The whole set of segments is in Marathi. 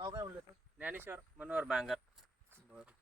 नाव काय म्हणलं सर? ज्ञानेश्वर मनोहर बांगर.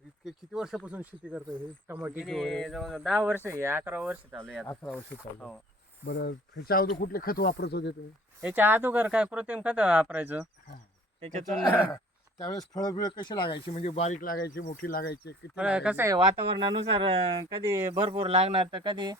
इतके किती वर्षापासून शेती करताय हे टमाटे? गेली जवळ 10 वर्ष आहे, 11 वर्ष चालू आहे आता. 11 वर्ष चालू. हो. बरं ह्याच्या अगोदर कुठले खत वापरत होते तुम्ही? याच्या अगोदर काय कृत्रिम खत वापरायचं त्याच्यातून. त्यावेळेस फळं बिळं कशी लागायची, म्हणजे बारीक लागायची, मोठी लागायची, किती कसं लागायची? आहे वातावरणानुसार कधी भरपूर लागणार तर कधी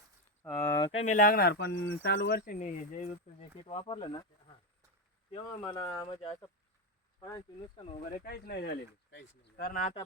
कमी लागणार. पण चालू वर्षी मी जैविक जे किट वापरलं ना तेव्हा मला म्हणजे असं फळांची नुकसान वगैरे काहीच नाही झालेली. काहीच नाही. कारण आता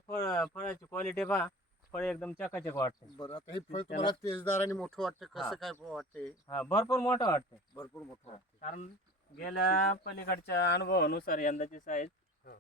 फळाची क्वालिटी पहा, फळ एकदम चकाचक वाटते. बरं आता हे फळ तुम्हाला तेजदार आणि मोठं वाटतं, कसं काय वाटतंय? हा भरपूर मोठं वाटते. भरपूर मोठं वाटतं. कारण गेल्या पलीकडच्या अनुभवानुसार यंदाची साईज हा.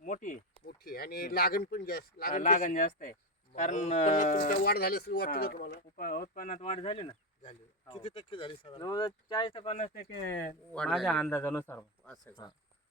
मोठी आहे. मोठी आणि लागण पण जास्त. लागण जास्त आहे. कारण उत्पन्नात तुमच्या वाढ झाली असेल वाटतं का तुम्हाला? उत्पन्नात वाढ झाली ना. झाली. किती टक्के झाली साधारण? जवळजवळ 40 ते 50% वाढ माझ्या झाली. अंदाजानुसार. असं आहे का?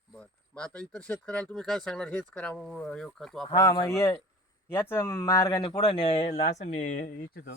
बरं मग आता इतर शेतकऱ्याला तुम्ही काय सांगणार? हेच करा हे खत हा वापरा. मग याच मार्गाने पुढे न्यायला असं मी इच्छितो.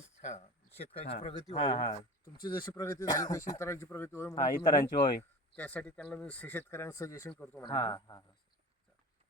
शेतकऱ्याची प्रगती हा होईल. हा तुमची जशी प्रगती झाली तशी इतरांची प्रगती होईल हा म्हणून तुम्ही इतरांची होय. त्यासाठी त्यांना मी शेतकऱ्यांना सजेशन करतो हा म्हणून. हा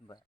बर.